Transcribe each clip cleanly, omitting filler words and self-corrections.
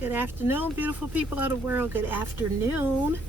Good afternoon, beautiful people of the world. Good afternoon.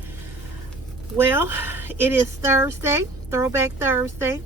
Well, it is Thursday, Throwback Thursday.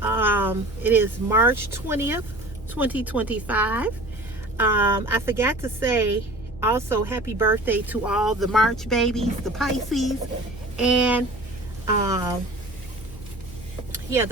It is March 20th, 2025. I forgot to say also happy birthday to all the March babies, the Pisces, and the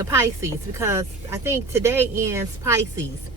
Pisces, because I think today ends Pisces.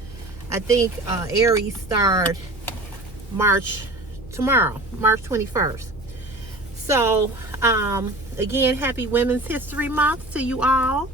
I think Aries start tomorrow, March 21st. So, again, happy Women's History Month to you all.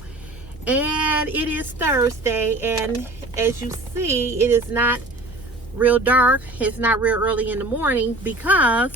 And it is Thursday, and as you see, it is not real dark. It's not real early in the morning because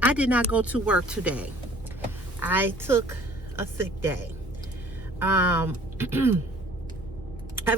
I did not go to work today. I took a sick day. I've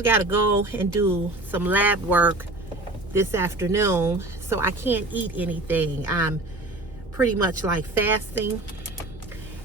got to go and do some lab work this afternoon, so I can't eat anything. I'm pretty much like fasting.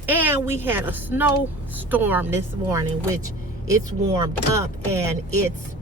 And we had a snowstorm this morning, which it's warmed up, and it's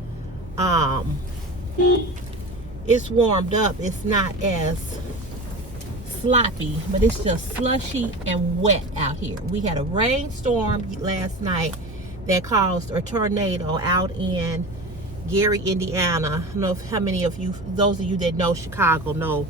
warmed up. It's not as sloppy, but it's just slushy and wet out here. We had a rainstorm last night that caused a tornado out in Gary, Indiana. I don't know how many of you, those of you that know Chicago, know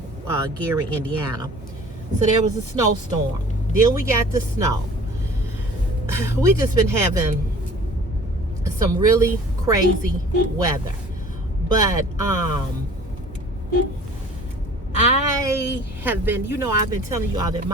Gary, Indiana. So there was a snowstorm. Then we got the snow. We just been having some really crazy weather. But I have been, I've been telling you all that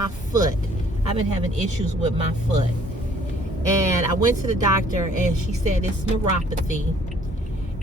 I've been having issues with my foot. And I went to the doctor and she said it's neuropathy.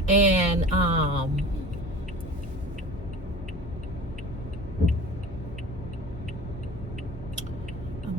And I'm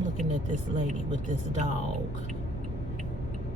looking at this lady with this dog.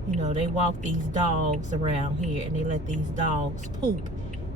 They walk these dogs around here and they let these dogs poop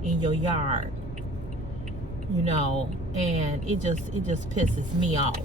in your yard. And it just pisses me off.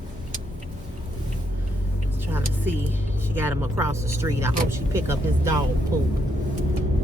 I was trying to see. She got him across the street. I hope she pick up his dog poop.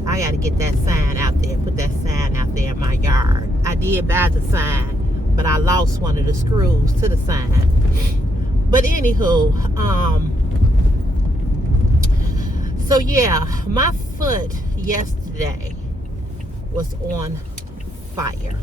I got to get that sign out there, put that sign out there in my yard. I did buy the sign, but I lost one of the screws to the sign. But anywho, so yeah, my foot yesterday was on fire.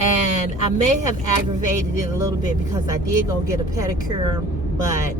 And I may have aggravated it a little bit because I did go get a pedicure, but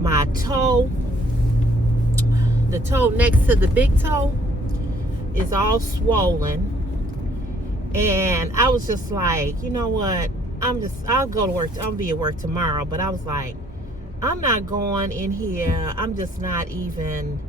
my toe, the toe next to the big toe, is all swollen. And I was just like, you know what? I'll go to work. I'll be at work tomorrow. But I was like, I'm not going in here. I'm just not even,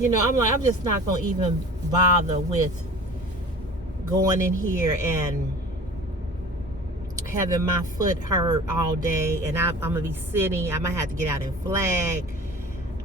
I'm just not going to even bother with going in here and having my foot hurt all day. And I'm going to be sitting. I might have to get out and flag.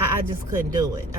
I just couldn't do it.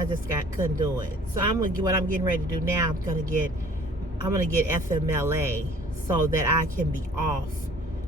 Couldn't do it. So what I'm getting ready to do now, I'm gonna get FMLA so that I can be off,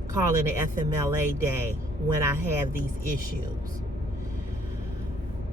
calling an FMLA day when I have these issues.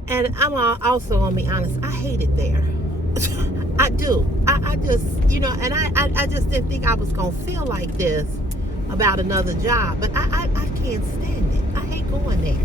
And I'm also gonna be honest, I hate it there. I do. I just, and I just didn't think I was gonna feel like this about another job, but I can't stand it. I hate going there.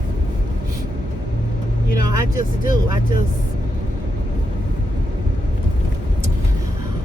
I just do.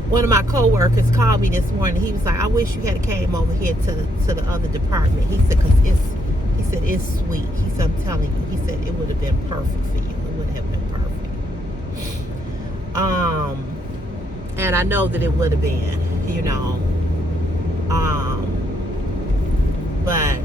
One of my co-workers called me this morning. He was like, I wish you had came over here to the other department. He said, because it's sweet. He said, I'm telling you. He said, it would have been perfect for you. It would have been perfect. And I know that it would have been, but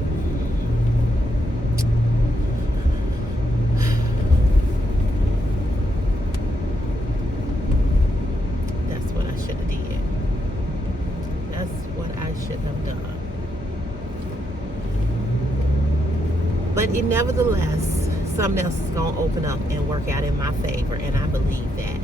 But nevertheless, something else is going to open up and work out in my favor, and I believe that.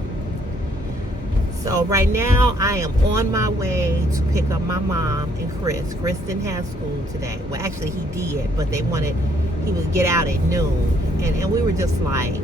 So right now, I am on my way to pick up my mom and Chris. Chris didn't have school today. Well, actually, he did, but he would get out at noon. And we were just like,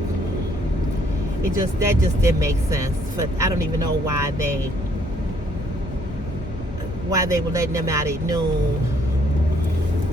that just didn't make sense. But I don't even know why why they were letting them out at noon.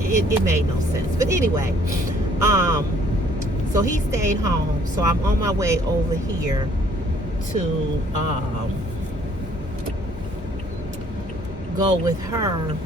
It made no sense. But anyway, so he stayed home. So I'm on my way over here to go with her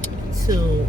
to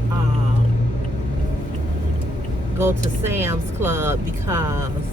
go to Sam's Club because,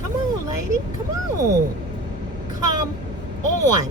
come on, lady, come on, come on.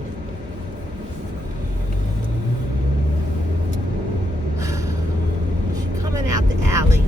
She's coming out the alley.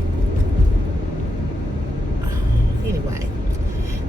Anyway,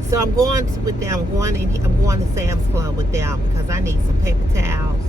so I'm going with them. I'm going to Sam's Club with them because I need some paper towels.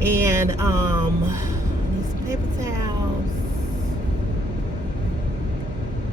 And I need some paper towels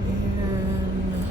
and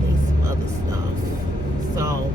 need some other stuff. So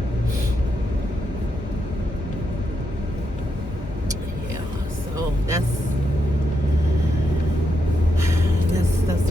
yeah, so that's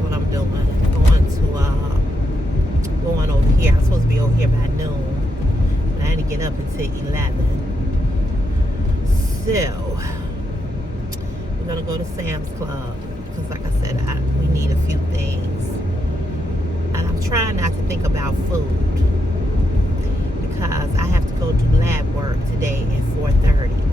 what I'm doing. Going over here. I'm supposed to be over here by noon. I had to get up until 11. So we're gonna go to Sam's Club because, like I said, we need a few things, and I'm trying not to think about food because I have to go do lab work today at 4:30,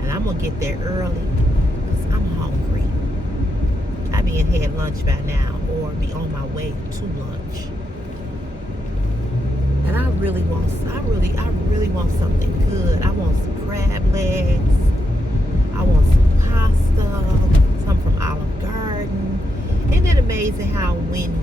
and I'm gonna get there early because I'm hungry. I be in had lunch by now or be on my way to lunch, and I really want something good. I want some crab legs. I want some pasta, some from Olive Garden. Isn't it amazing how when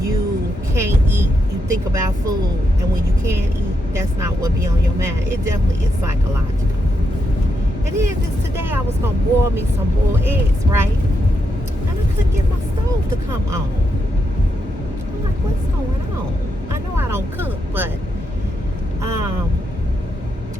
you can't eat, you think about food, and when you can't eat, that's not what be on your mind? It definitely is psychological. And then just today, I was going to boil me some boiled eggs, right? And I couldn't get my stove to come on. I'm like, what's going on? I know I don't cook, but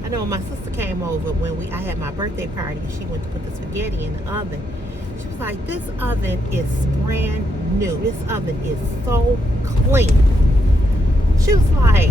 I know my sister came over when I had my birthday party and she went to put the spaghetti in the oven. She was like, this oven is brand new. This oven is so clean. She was like,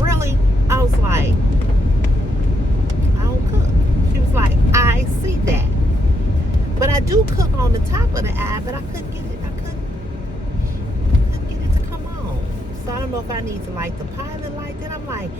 really? I was like, I don't cook. She was like, I see that. But I do cook on the top of the eye, but I couldn't get it. So I don't know if I need to light the pilot light. Then I'm like,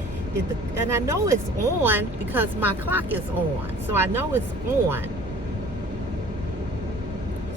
and I know it's on because my clock is on. So I know it's on.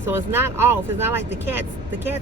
So it's not off. It's not like the cats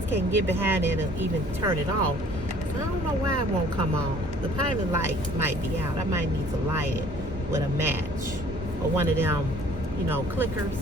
can't get behind it and even turn it off. So I don't know why it won't come on. The pilot light might be out. I might need to light it with a match or one of them, clickers.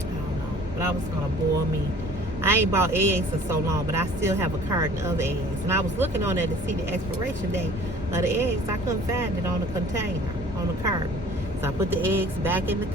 I don't know. But I was gonna boil me. I ain't bought eggs in so long, but I still have a carton of eggs. And I was looking on there to see the expiration date of the eggs. I couldn't find it on the container, on the carton. So I put the eggs back in the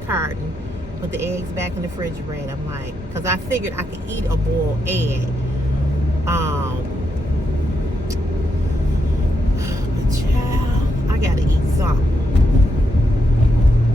carton, put the eggs back in the refrigerator. I'm like, because I figured I could eat a boiled egg. But child, I gotta eat something.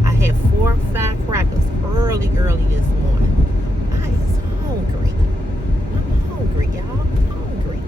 I had 4 or 5 crackers early this morning. Hungry. I'm hungry, y'all. I'm hungry.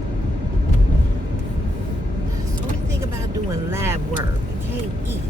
So only thing about doing lab work, you can't eat.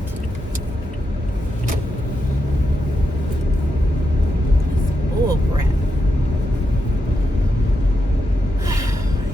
It's bull crap.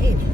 Anyway.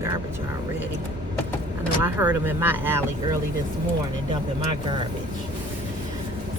Garbage already. I know I heard them in my alley early this morning dumping my garbage.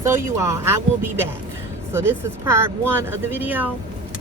So you all, I will be back. So this is part 1 of the video.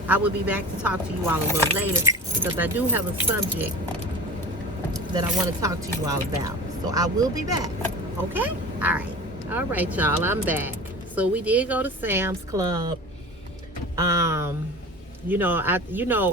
I will be back to talk to you all a little later because I do have a subject that I want to talk to you all about. So I will be back. Okay? All right, y'all, I'm back. So we did go to Sam's Club.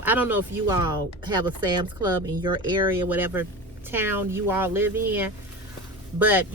I don't know if you all have a Sam's Club in your area, whatever town you all live in, but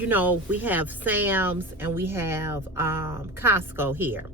we have Sam's and we have Costco here.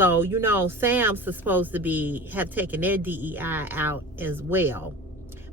So, you know, Sam's is supposed to have taken their DEI out as well.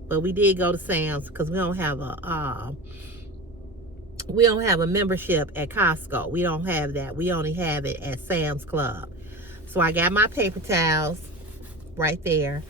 But we did go to Sam's because we don't have a membership at Costco. We don't have that. We only have it at Sam's Club. So I got my paper towels right there.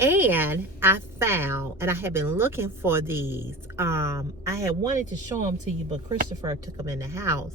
And I found, and I had been looking for these. I had wanted to show them to you, but Christopher took them in the house.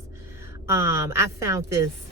I found this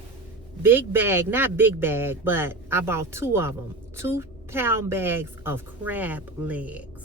big bag, not big bag, but I bought 2 of them. 2-pound bags of crab legs.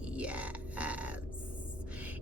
Yes.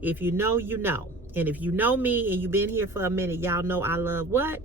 If you know, you know. And if you know me and you've been here for a minute, y'all know I love what?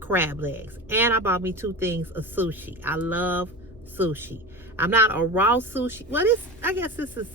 Crab legs. And I bought me 2 things of sushi. I love sushi. I'm not a raw sushi. Well, I guess this is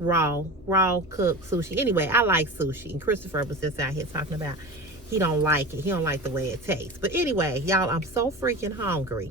raw cooked sushi. Anyway, I like sushi. And Christopher was just out here talking about he don't like it. He don't like the way it tastes. But anyway, y'all, I'm so freaking hungry.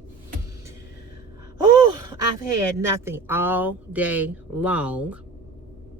Oh, I've had nothing all day long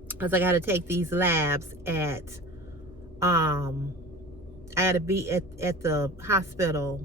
because I got to take these labs at, I had to be at the hospital,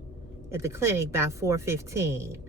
at the clinic by 4:15.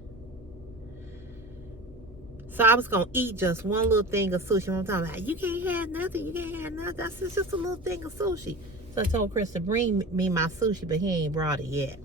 So I was going to eat just one little thing of sushi. I'm talking about, you can't have nothing. You can't have nothing. That's just a little thing of sushi. So I told Chris to bring me my sushi, but he ain't brought it yet.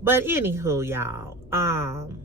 But anywho, y'all, I'm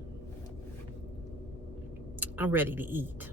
ready to eat.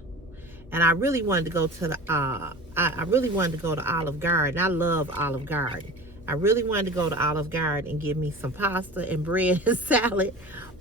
And I really wanted to go to the, I really wanted to go to Olive Garden. I love Olive Garden. I really wanted to go to Olive Garden and get me some pasta and bread and salad.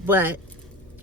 But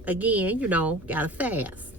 again, you know, gotta fast.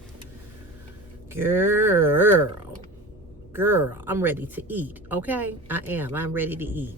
Girl, I'm ready to eat, okay? I am. I'm ready to eat.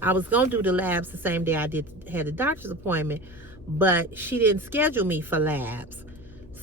I was going to do the labs the same day I had a doctor's appointment, but she didn't schedule me for labs.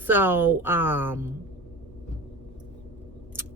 So,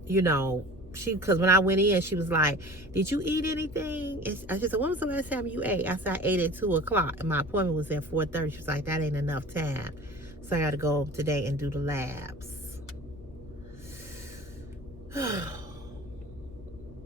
you know, because when I went in, she was like, did you eat anything? And she said, when was the last time you ate? I said, I ate at 2 o'clock, and my appointment was at 4:30. She was like, that ain't enough time. So I got to go today and do the labs.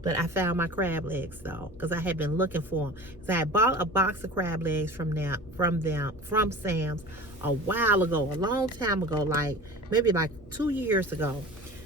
But I found my crab legs, though, because I had been looking for them. Because I had bought a box of crab legs from Sam's a while ago, a long time ago, like maybe like 2 years ago,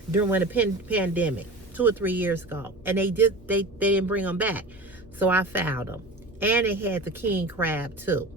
during the pandemic. 2 or 3 years ago, and they didn't bring them back, so I found them, and they had the king crab too.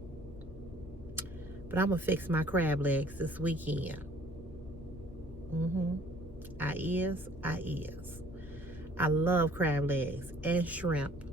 But I'm gonna fix my crab legs this weekend. I is. I love crab legs and shrimp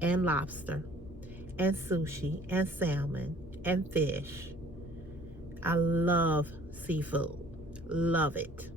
and lobster and sushi and salmon and fish. I love seafood. Love it.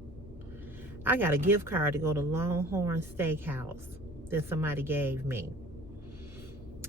I got a gift card to go to Longhorn Steakhouse that somebody gave me.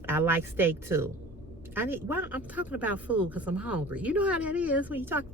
I like steak too. I'm talking about food because I'm hungry. You know how that is when you talking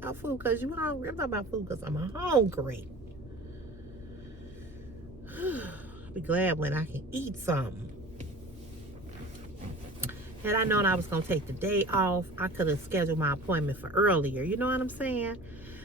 about food because you're hungry. I'm talking about food because I'm hungry. I'll be glad when I can eat something. Had I known I was going to take the day off, I could have scheduled my appointment for earlier. You know what I'm saying?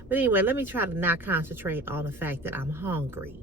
But anyway, let me try to not concentrate on the fact that I'm hungry.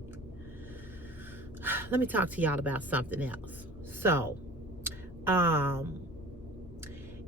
Let me talk to y'all about something else. So,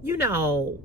you know,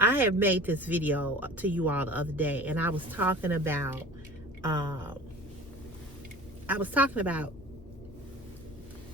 I have made this video to you all the other day, and I was talking about,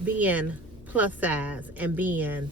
being plus size and being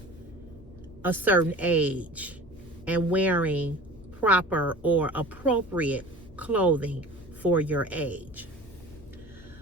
a certain age and wearing proper or appropriate clothing for your age.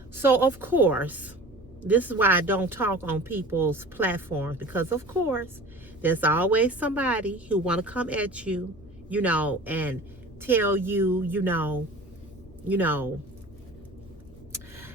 So of course, this is why I don't talk on people's platforms, because of course there's always somebody who want to come at you, you know, and tell you, you know,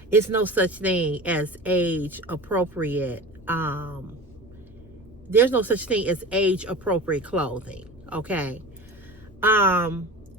it's no such thing as age appropriate. There's no such thing as age appropriate clothing. Okay.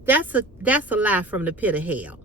That's a lie from the pit of hell.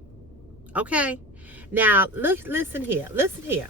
Okay. Now listen here. Listen here.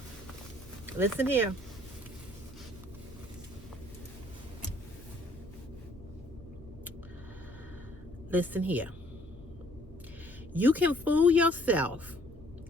You can fool yourself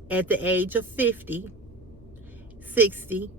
at the age of 50, 60,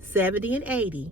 70, and 80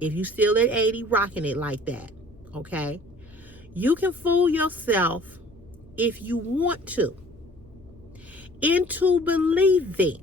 If you still at 80, rocking it like that, okay? You can fool yourself if you want to into believing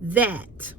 that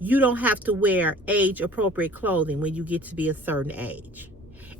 you don't have to wear age-appropriate clothing when you get to be a certain age.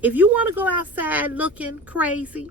If you want to go outside looking crazy,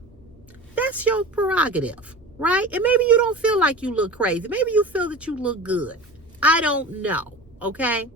that's your prerogative, right? And maybe you don't feel like you look crazy. Maybe you feel that you look good. I don't know, okay?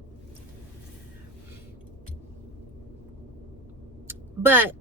But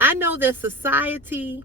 I know that society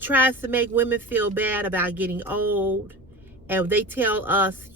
tries to make women feel bad about getting old, and they tell us,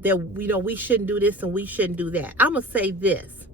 that we shouldn't do this and we shouldn't do that. I'm gonna say this: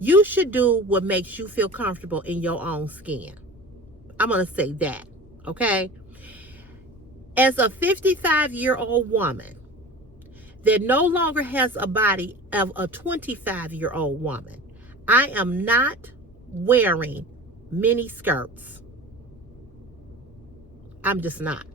you should do what makes you feel comfortable in your own skin. I'm gonna say that, okay? As a 55-year-old woman that no longer has a body of a 25-year-old woman, I am not wearing mini skirts. I'm just not,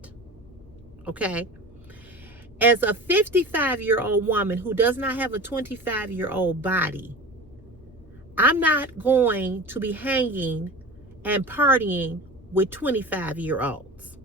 okay? As a 55-year-old woman who does not have a 25-year-old body, I'm not going to be hanging and partying with 25-year-olds.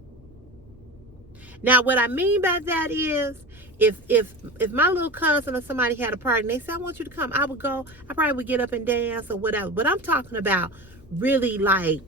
Now, what I mean by that is, if my little cousin or somebody had a party and they said, I want you to come, I would go. I probably would get up and dance or whatever. But I'm talking about really like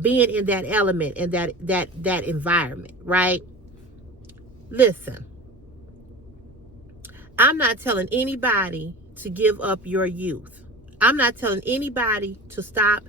being in that element and that environment, right? Listen, I'm not telling anybody to give up your youth. I'm not telling anybody to stop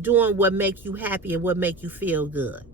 doing what make you happy and what make you feel good.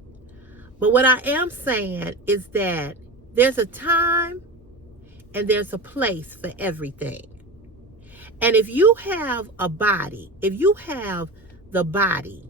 But what I am saying is that there's a time and there's a place for everything. And if you have a body, if you have the body,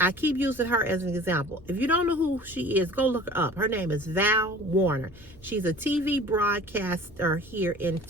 I keep using her as an example. If you don't know who she is, go look her up. Her name is Val Warner. She's a TV broadcaster here in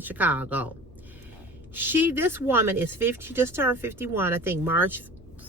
Chicago. This woman is 50, she just turned 51, I think March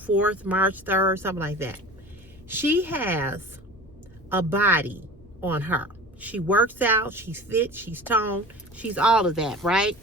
4th, March 3rd, something like that. She has a body on her. She works out, she's fit, she's toned, she's all of that, right?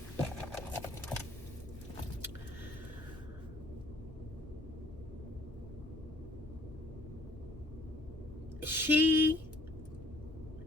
She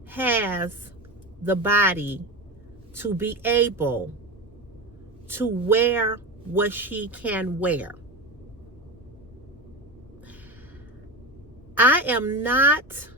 has the body to be able to wear what she can wear. I am not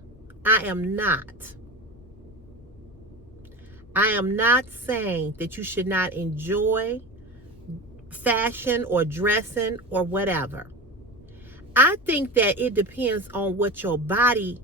saying that you should not enjoy fashion or dressing or whatever. I think that it depends on what your body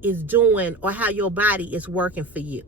is doing or how your body is working for you.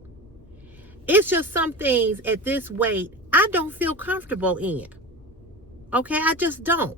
It's just some things at this weight I don't feel comfortable in. Okay, I just don't.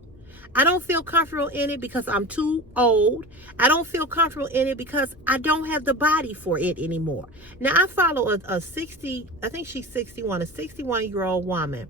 I don't feel comfortable in it because I'm too old. I don't feel comfortable in it because I don't have the body for it anymore. Now, I follow a 60, I think she's 61, a 61-year-old woman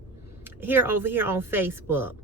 over here on Facebook.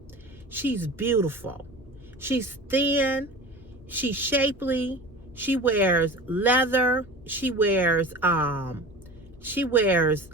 She's beautiful. She's thin. She's shapely. She wears leather. She wears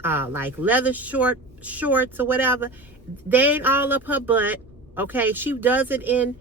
like leather shorts or whatever. They ain't all up her butt. Okay, she does it in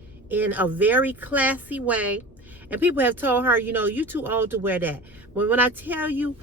a very classy way. And people have told her, you're too old to wear that. But when I tell you,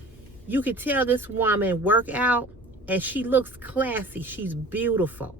you can tell this woman work out and she looks classy. She's beautiful.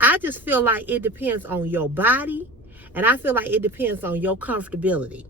I just feel like it depends on your body, and I feel like it depends on your comfortability.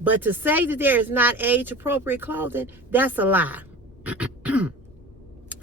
But to say that there is not age-appropriate clothing, that's a lie.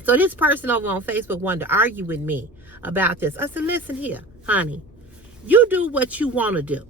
So this person over on Facebook wanted to argue with me about this. I said, listen here, honey, you do what you want to do.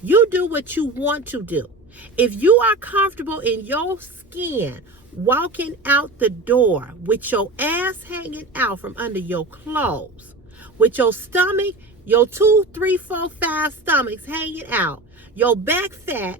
You do what you want to do. If you are comfortable in your skin, walking out the door with your ass hanging out from under your clothes, with your stomach, your 2, 3, 4, 5 stomachs hanging out, your back fat,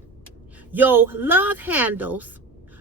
your love handles,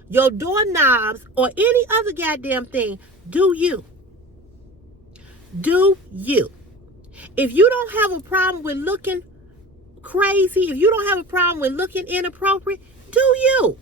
your doorknobs, or any other goddamn thing, do you. Do you. If you don't have a problem with looking crazy, if you don't have a problem with looking inappropriate, do you.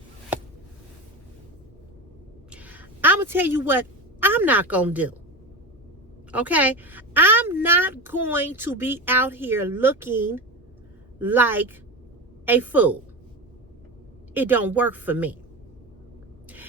I'm going to tell you what I'm not going to do. Okay? I'm not going to be out here looking like a fool. It don't work for me.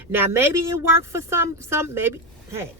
Now, maybe it worked for some, maybe, hey.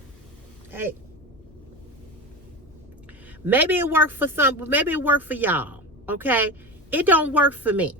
Maybe it worked for some, but maybe it worked for y'all, okay? It don't work for me.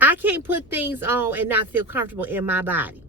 I can't put things on and not feel comfortable in my body.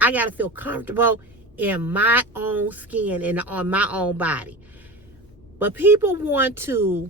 I got to feel comfortable in my own skin and on my own body. But people want to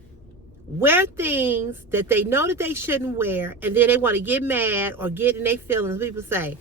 wear things that they know that they shouldn't wear, and then they want to get mad or get in their feelings. People say,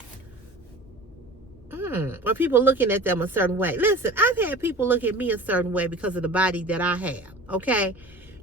or people looking at them a certain way. Listen, I've had people look at me a certain way because of the body that I have, okay?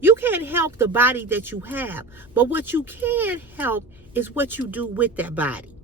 You can't help the body that you have, but what you can help is what you do with that body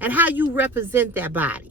and how you represent that body,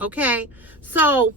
okay? So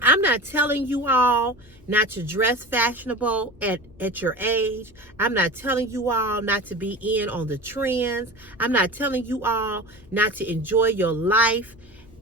I'm not telling you all not to dress fashionable at your age. I'm not telling you all not to be in on the trends. I'm not telling you all not to enjoy your life.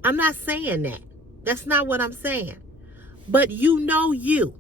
I'm not saying that. That's not what I'm saying. But you know you.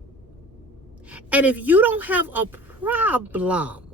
And if you don't have a problem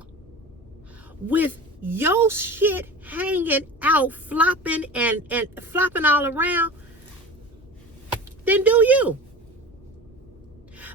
with your shit hanging out, flopping and flopping all around, then do you.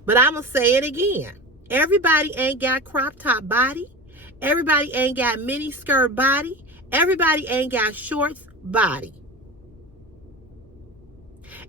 But I'm going to say it again. Everybody ain't got crop top body. Everybody ain't got mini skirt body. Everybody ain't got shorts body.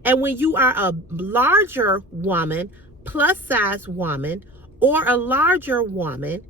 And when you are a larger woman, plus size woman, or a larger woman,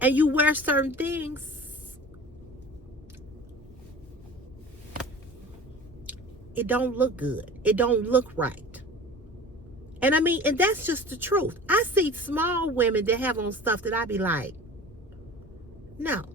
and you wear certain things, it don't look good. It don't look right. And I mean, and that's just the truth. I see small women that have on stuff that I be like, no.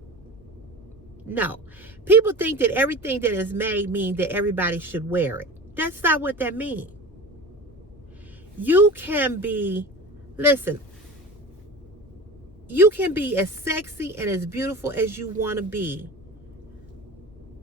People think that everything that is made means that everybody should wear it. That's not what that means. You can be, listen, you can be as sexy and as beautiful as you want to be,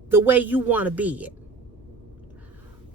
the way you want to be it.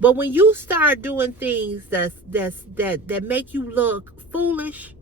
But when you start doing things that make you look foolish,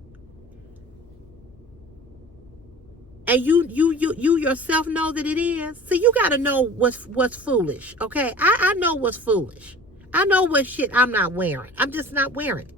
and you yourself know that it is, so you got to know what's foolish, okay? I know what's foolish. I know what shit I'm not wearing. I'm just not wearing it.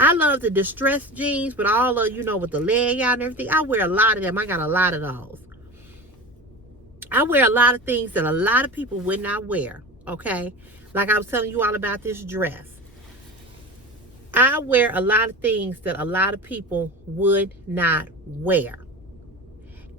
I love the distressed jeans with all of, with the leg out and everything. I wear a lot of them. I got a lot of those. I wear a lot of things that a lot of people would not wear, okay? Like I was telling you all about this dress. I wear a lot of things that a lot of people would not wear.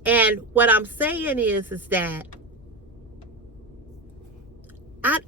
And what I'm saying is that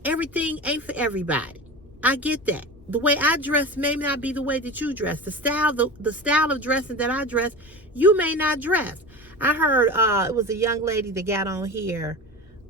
everything ain't for everybody. I get that. The way I dress may not be the way that you dress. The style of dressing that I dress, you may not dress. I heard it was a young lady that got on here.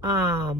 I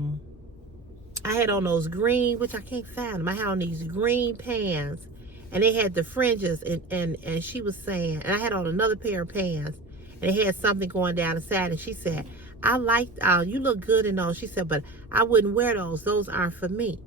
had on those green, which I can't find them. I had on these green pants, and they had the fringes, and she was saying, and I had on another pair of pants, and it had something going down the side, and she said, I like, you look good in those. She said, but I wouldn't wear those. Those aren't for me.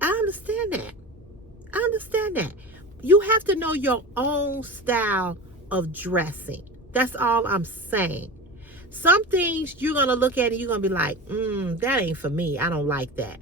I understand that. You have to know your own style of dressing. That's all I'm saying. Some things you're going to look at and you're going to be like, that ain't for me. I don't like that.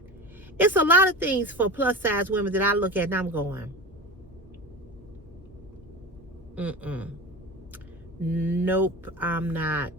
It's a lot of things for plus size women that I look at and I'm going, nope, I'm not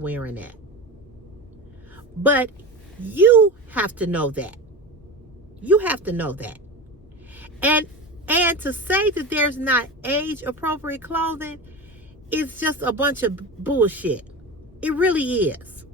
wearing that. But you have to know that. You have to know that. And to say that there's not age appropriate clothing is just a bunch of bullshit. It really is.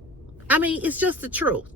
I mean, it's just the truth.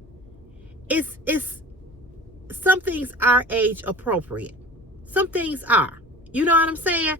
It's some things are age appropriate. Some things are. You know what I'm saying?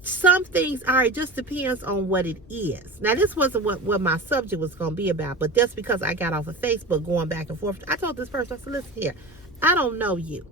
Some things are. It just depends on what it is. Now, this wasn't what my subject was going to be about, but that's because I got off of Facebook going back and forth. I told this person, I said, listen here, I don't know you.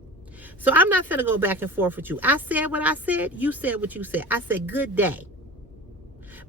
So I'm not finna go back and forth with you. I said what I said. You said what you said. I said, good day.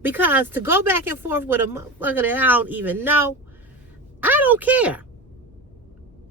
Because to go back and forth with a motherfucker that I don't even know, don't care.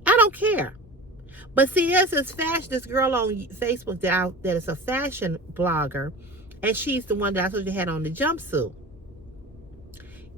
I don't care. But see, there's this girl on Facebook that is a fashion blogger, and she's the one that I told you had on the jumpsuit.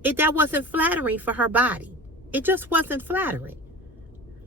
That wasn't flattering for her body. It just wasn't flattering.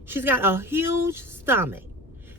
She's got a huge stomach.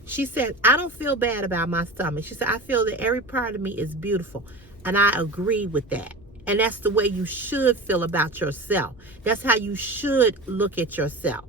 She said, I don't feel bad about my stomach. She said, I feel that every part of me is beautiful. And I agree with that. And that's the way you should feel about yourself. That's how you should look at yourself.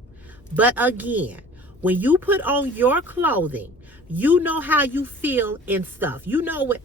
But again, when you put on your clothing, you know how you feel in stuff. You know what,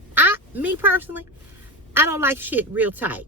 me personally, I don't like shit real tight.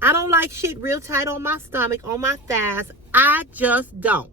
I don't like shit real tight on my stomach, on my thighs. I just don't.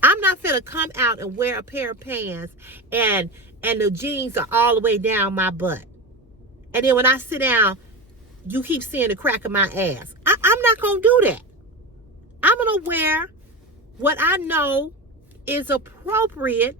I'm not finna come out and wear a pair of pants and the jeans are all the way down my butt. And then when I sit down, you keep seeing the crack of my ass. I'm not gonna do that. I'm gonna wear what I know is appropriate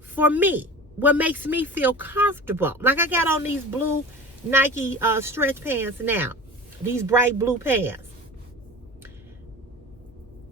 for me, what makes me feel comfortable. Like I got on these blue Nike stretch pants now, these bright blue pants.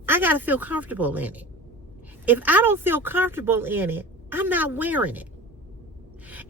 I gotta feel comfortable in it. If I don't feel comfortable in it, I'm not wearing it.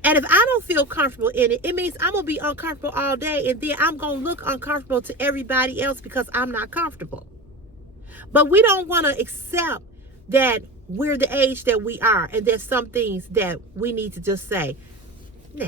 And if I don't feel comfortable in it, it means I'm going to be uncomfortable all day, and then I'm going to look uncomfortable to everybody else because I'm not comfortable. But we don't want to accept that we're the age that we are, and there's some things that we need to just say, nah,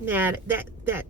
that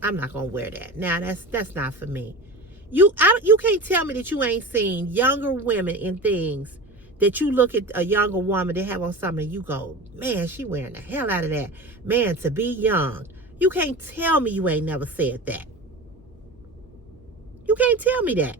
I'm not going to wear that. Nah, that's not for me. You can't tell me that you ain't seen younger women in things that you look at a younger woman, they have on something, and you go, man, she wearing the hell out of that. Man, to be young. You can't tell me you ain't never said that. You can't tell me that.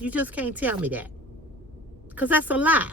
You just can't tell me that. Because that's a lie.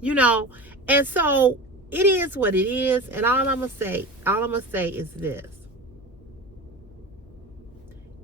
You know, and so it is what it is, and all I'm gonna say is this.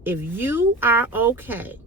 If you are okay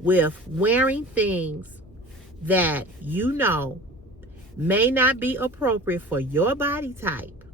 with wearing things that you know may not be appropriate for your body type,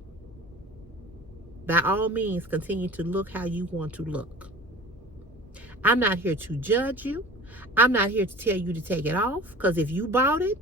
by all means, continue to look how you want to look. I'm not here to judge you. I'm not here to tell you to take it off, because if you bought it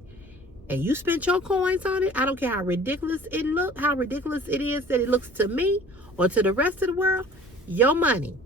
and you spent your coins on it, I don't care how ridiculous it look, how ridiculous it is that it looks to me or to the rest of the world, your money,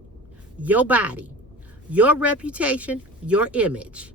your body, your reputation, your image,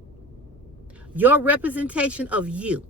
your representation of you.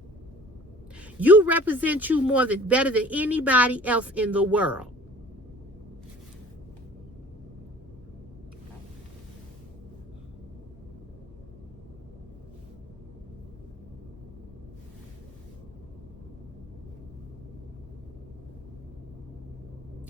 You represent you better than anybody else in the world.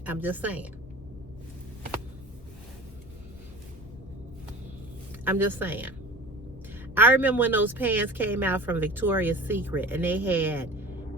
I'm just saying. I remember when those pants came out from Victoria's Secret, and they had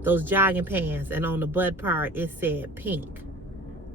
those jogging pants, and on the butt part it said pink.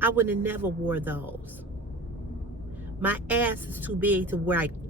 I would have never wore those. My ass is too big to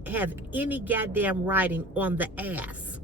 have any goddamn writing on the ass.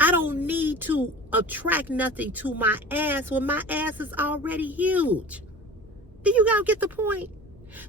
I don't need to attract nothing to my ass when my ass is already huge. Do you guys get the point?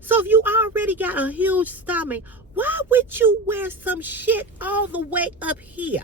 So if you already got a huge stomach, why would you wear some shit all the way up here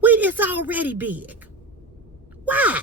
when it's already big? Why?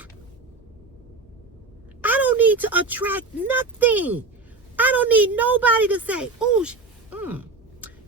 I don't need to attract nothing. I don't need nobody to say, oh,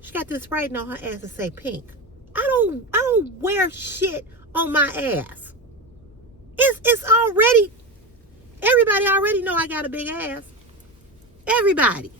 she got this writing on her ass to say pink. I don't wear shit on my ass. It's already, everybody already know I got a big ass. Everybody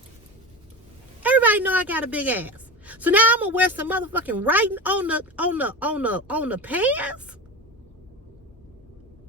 know I got a big ass. So now I'm gonna wear some motherfucking writing on the pants.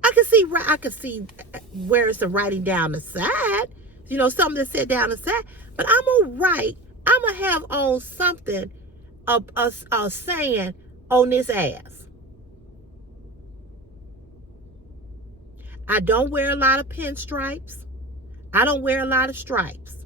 I can see where it's the writing down the side. You know, something that said down the side. But I'm gonna have on something, a saying on this ass. I don't wear a lot of pinstripes. I don't wear a lot of stripes.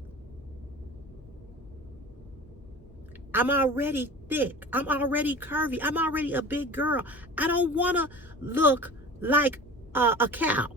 I'm already thick. I'm already curvy. I'm already a big girl. I don't want to look like a cow.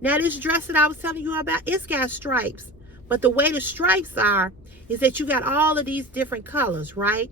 Now, this dress that I was telling you about, it's got stripes. But the way the stripes are is that you got all of these different colors, right?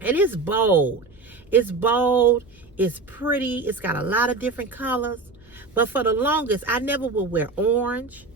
And it's bold. It's bold. It's pretty. It's got a lot of different colors. But for the longest, I never would wear orange.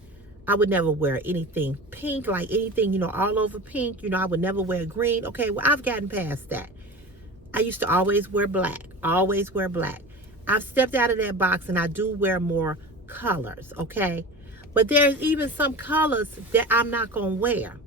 I would never wear anything pink, like anything, you know, all over pink. You know, I would never wear green. Okay, well, I've gotten past that. I used to always wear black. Always wear black. I've stepped out of that box and I do wear more colors, okay? But there's even some colors that I'm not going to wear.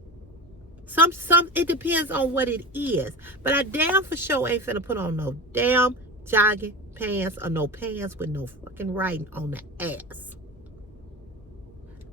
Some, it depends on what it is. But I damn for sure ain't finna put on no damn jogging pants or no pants with no fucking writing on the ass.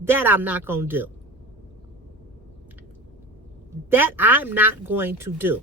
That I'm not going to do. That I'm not going to do.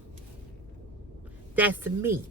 That's me.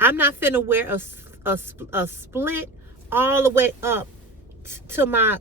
I'm not finna wear a split all the way up to my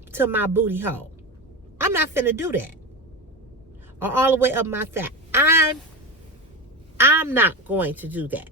booty hole. I'm not finna do that. Or all the way up my thigh. I'm not going to do that.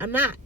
I'm not.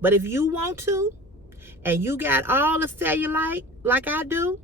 But if you want to, and you got all the cellulite like I do,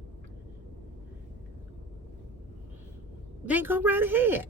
then go right ahead.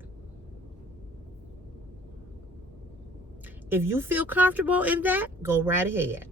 If you feel comfortable in that, go right ahead.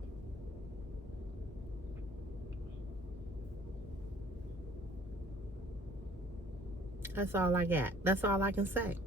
That's all I got. That's all I can say.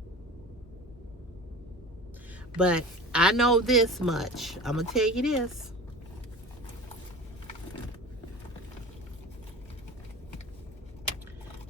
But I know this much. I'm going to tell you this.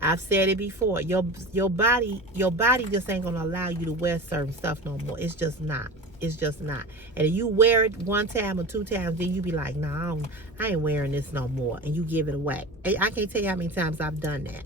I've said it before. Your body just ain't going to allow you to wear certain stuff no more. It's just not. It's just not. And if you wear it one time or two times, then you be like, nah, I ain't wearing this no more. And you give it away. I can't tell you how many times I've done that.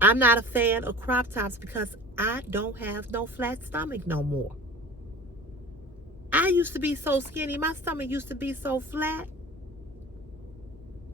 I'm not a fan of crop tops because I don't have no flat stomach no more. I used to be so skinny. My stomach used to be so flat.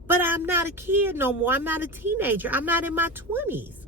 But I'm not a kid no more. I'm not a teenager. I'm not in my 20s.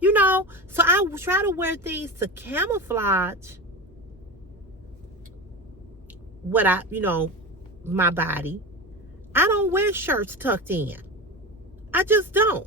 You know, so I try to wear things to camouflage what my body. I don't wear shirts tucked in. I just don't.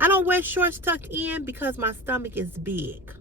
I don't wear shorts tucked in because my stomach is big.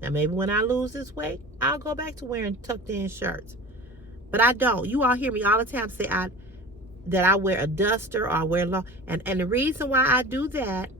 Now, maybe when I lose this weight, I'll go back to wearing tucked in shirts. But I don't. You all hear me all the time say that I wear a duster or I wear long. And the reason why I do that,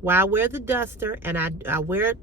why I wear the duster and I wear,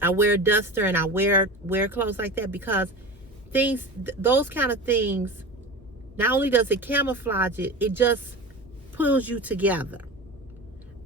I wear a duster and I wear clothes like that because those kind of things, not only does it camouflage it, it just pulls you together.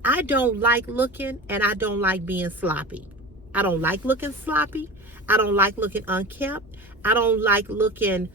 I don't like looking and I don't like being sloppy. I don't like looking sloppy. I don't like looking unkempt. I don't like looking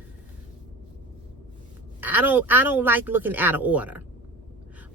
out of order.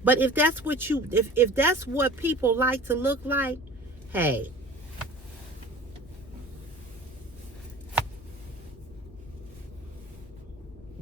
But if that's what if that's what people like to look like, hey.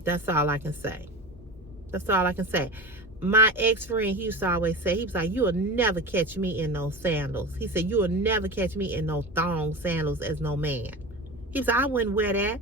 That's all I can say. That's all I can say. My ex-friend, he used to always say, he was like, you will never catch me in no sandals. He said, you will never catch me in no thong sandals as no man. He was like, I wouldn't wear that.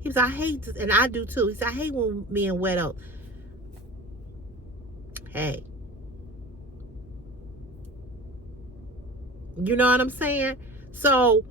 He was like, I hate this, and I do too. He said, I hate when men wear those. Hey. You know what I'm saying? So,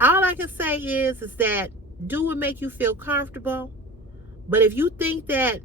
all I can say is that do what make you feel comfortable. But if you think that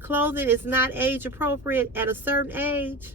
clothing is not age appropriate at a certain age,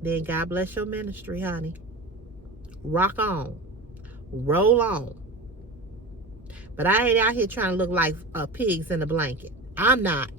then God bless your ministry, honey. Rock on. Roll on. But I ain't out here trying to look like pigs in a blanket. I'm not.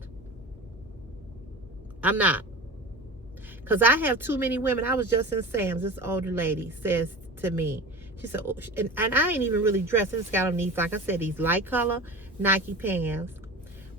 Because I have too many women. I was just in Sam's. This older lady says to me, she said, oh, and I ain't even really dressed. I just got on these, like I said, these light color Nike pants.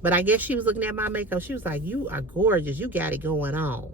But I guess she was looking at my makeup. She was like, you are gorgeous. You got it going on.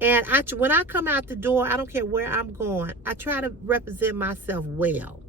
And when I come out the door, I don't care where I'm going, I try to represent myself well.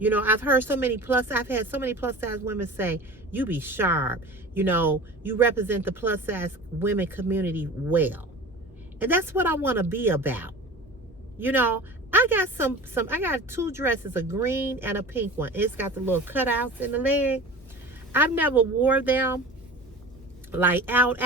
You know, I've had so many plus size women say, you be sharp. You know, you represent the plus size women community well. And that's what I want to be about. You know, I got 2 dresses, a green and a pink one. It's got the little cutouts in the leg. I've never wore them like out,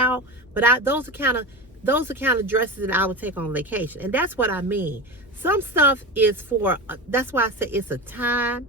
but those are kind of dresses that I would take on vacation. And that's what I mean. Some stuff is for, that's why I say it's a time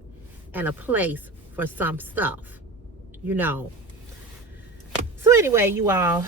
and a place for some stuff, you know. So anyway, you all,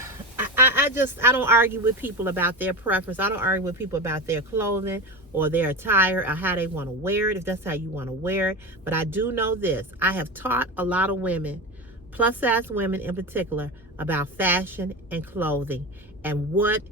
I don't argue with people about their preference. I don't argue with people about their clothing or their attire or how they want to wear it, if that's how you want to wear it. But I do know this. I have taught a lot of women, plus size women in particular, about fashion and clothing and what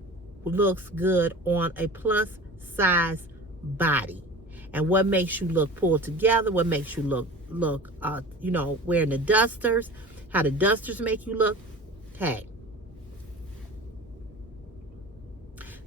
looks good on a plus size body and what makes you look pulled together, what makes you look you know, wearing the dusters, how the dusters make you look. Hey,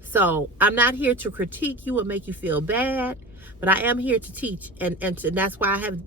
so I'm not here to critique you or make you feel bad, but I am here to teach, and that's why I have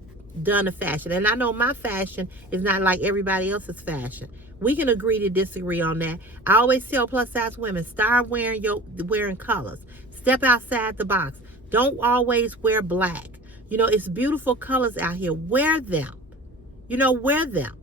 done the fashion. And I know my fashion is not like everybody else's fashion. We can agree to disagree on that. I always tell plus size women, start wearing colors. Step outside the box. Don't always wear black. You know, it's beautiful colors out here. Wear them. You know, wear them.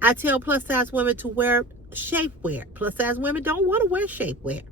I tell plus size women to wear shapewear. Plus size women don't want to wear shapewear.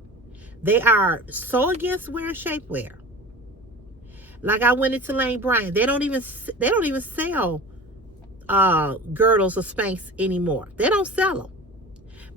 They are so against wearing shapewear. Like I went into Lane Bryant. They don't even sell girdles or Spanx anymore. They don't sell them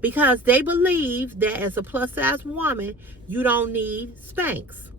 because they believe that as a plus size woman, you don't need Spanx.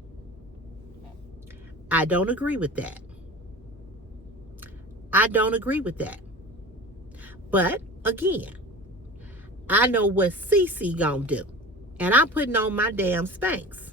I don't agree with that. I don't agree with that. But again, I know what Cece gonna do, and I'm putting on my damn Spanx.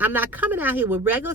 I'm not coming out here with regular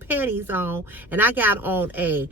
panties on, and I got on a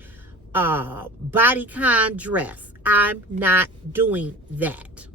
bodycon dress. I'm not doing that.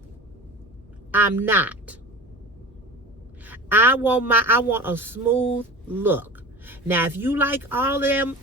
I'm not. I want a smooth look. Now, if you like all of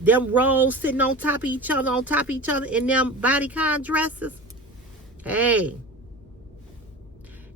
them rolls sitting on top of each other in them bodycon dresses, hey,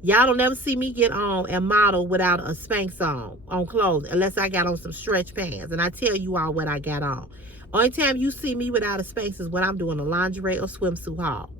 y'all don't never see me get on and model without a Spanx on clothes, unless I got on some stretch pants. And I tell you all what I got on. Only time you see me without a Spanx is when I'm doing a lingerie or swimsuit haul.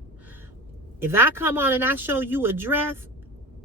If I come on and I show you a dress,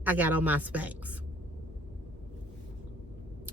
I got on my Spanx.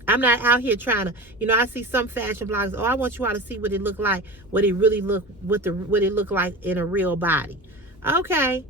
I'm not out here trying to, you know, I see some fashion bloggers, I want you all to see what it look like, what it look like in a real body. Okay.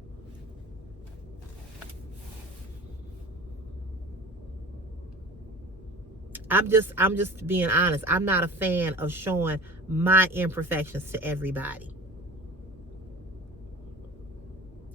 I'm just being honest. I'm not a fan of showing my imperfections to everybody.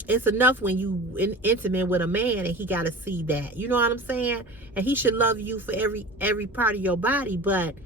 It's enough when you intimate with a man and he got to see that. You know what I'm saying? And he should love you for every part of your body, but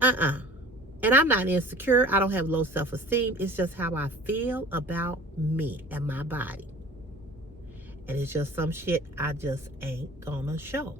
and I'm not insecure. I don't have low self-esteem. It's just how I feel about me and my body. And it's just some shit I just ain't gonna show.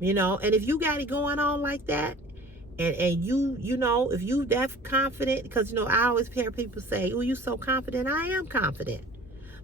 You know, and if you got it going on like that, and you know, if you that confident, because, you know, I always hear people say, oh, you so confident. I am confident.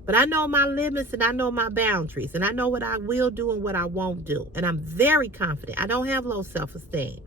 But I know my limits and I know my boundaries. And I know what I will do and what I won't do. And I'm very confident. I don't have low self-esteem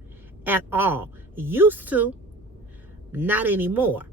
at all. Used to, not anymore.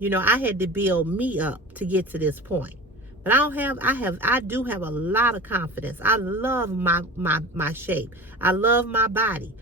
You know, I had to build me up to get to this point. But I do have a lot of confidence. I love my shape. I love my body.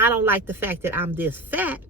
I don't like the fact that I'm this fat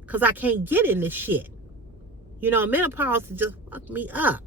because I can't get in this shit. You know, menopause just fucked me up.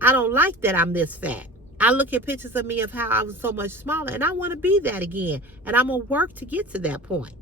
I don't like that I'm this fat. I look at pictures of me of how I was so much smaller, and I want to be that again. And I'm going to work to get to that point.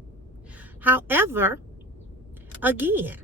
However, again,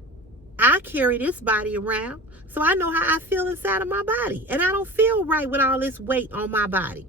I carry this body around, so I know how I feel inside of my body. And I don't feel right with all this weight on my body.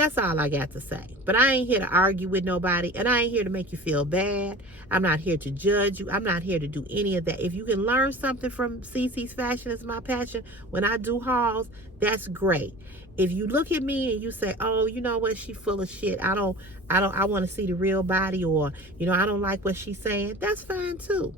That's all I got to say. But I ain't here to argue with nobody, and I ain't here to make you feel bad. I'm not here to judge you. I'm not here to do any of that. If you can learn something from CC's Fashion is my passion when I do hauls, that's great. If you look at me and you say, oh, you know what, she full of shit. I want to see the real body, or, you know, I don't like what she's saying. That's fine too.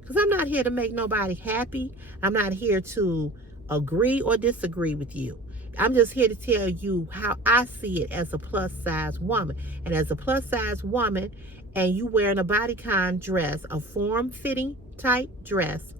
Because I'm not here to make nobody happy. I'm not here to agree or disagree with you. I'm just here to tell you how I see it as a plus size woman. And as a plus size woman, and you wearing a bodycon dress, a form fitting type dress,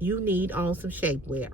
you need on some shapewear.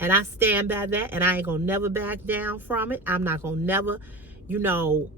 And I stand by that, and I ain't gonna never back down from it. I'm not gonna never, you know,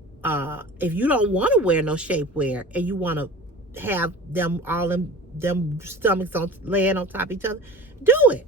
if you don't want to wear no shapewear and you want to have them all in them stomachs on laying on top of each other, do it.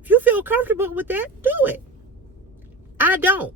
If you feel comfortable with that, do it. I don't.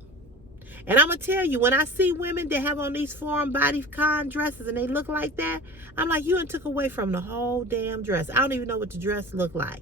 And I'm going to tell you, when I see women that have on these form bodycon dresses and they look like that, I'm like, you done took away from the whole damn dress. I don't even know what the dress looked like.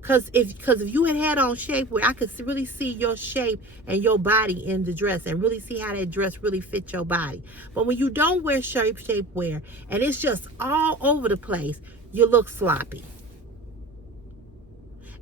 Because if you had on shapewear, I could really see your shape and your body in the dress and really see how that dress really fits your body. But when you don't wear shapewear and it's just all over the place, you look sloppy.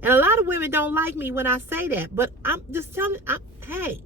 And a lot of women don't like me when I say that, but I'm just telling, hey.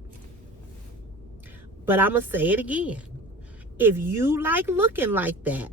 But I'm going to say it again. If you like looking like that,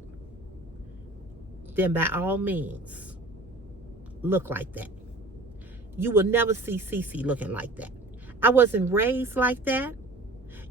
then by all means, look like that. You will never see CC looking like that. I wasn't raised like that.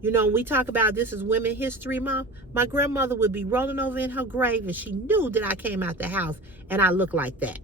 You know, when we talk about this is Women's History Month, my grandmother would be rolling over in her grave and she knew that I came out the house and I looked like that.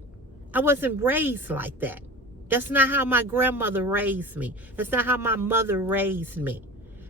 I wasn't raised like that. That's not how my grandmother raised me. That's not how my mother raised me.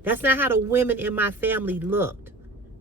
That's not how the women in my family looked.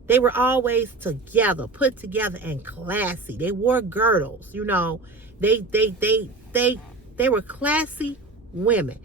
They were always together, put together, and classy. They wore girdles, you know. They were classy women.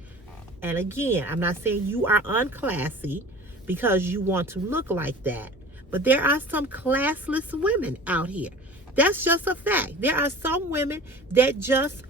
And again, I'm not saying you are unclassy because you want to look like that. But there are some classless women out here. That's just a fact. There are some women that just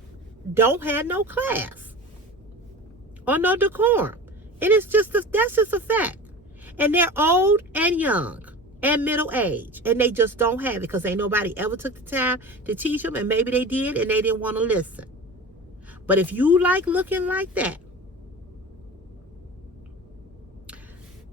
don't have no class or no decorum. And that's just a fact. And they're old and young and middle age. And they just don't have it because ain't nobody ever took the time to teach them. And maybe they did and they didn't want to listen. But if you like looking like that,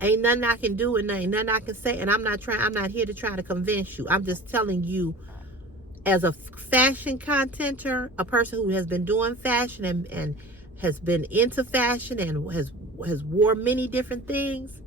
ain't nothing I can do and ain't nothing I can say. And I'm not here to try to convince you. I'm just telling you, as a fashion contenter, a person who has been doing fashion and has been into fashion and has wore many different things,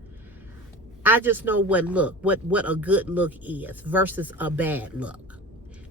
I just know what a good look is versus a bad look.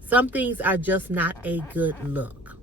Some things are just not a good look.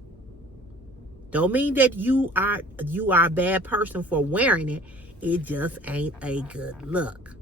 Don't mean that you are a bad person for wearing it. It just ain't a good look.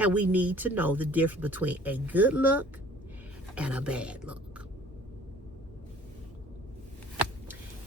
And we need to know the difference between a good look and a bad look.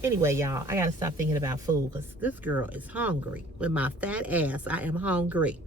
Anyway, y'all, I gotta stop thinking about food because this girl is hungry. With my fat ass, I am hungry.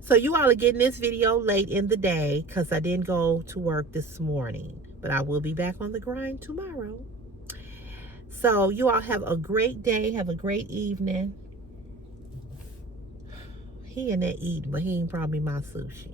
So you all are getting this video late in the day because I didn't go to work this morning. But I will be back on the grind tomorrow. So you all have a great day. Have a great evening. He in there eating, but he ain't probably my sushi.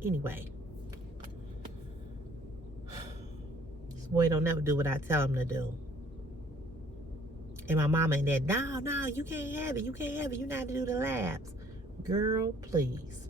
Anyway, this boy don't never do what I tell him to do. And my mama in there, no, you can't have it. You can't have it. You know how to do the labs. Girl, please.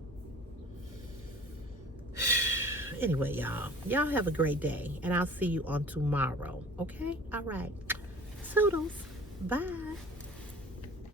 Anyway, y'all have a great day. And I'll see you on tomorrow. Okay? All right. Toodles. Bye.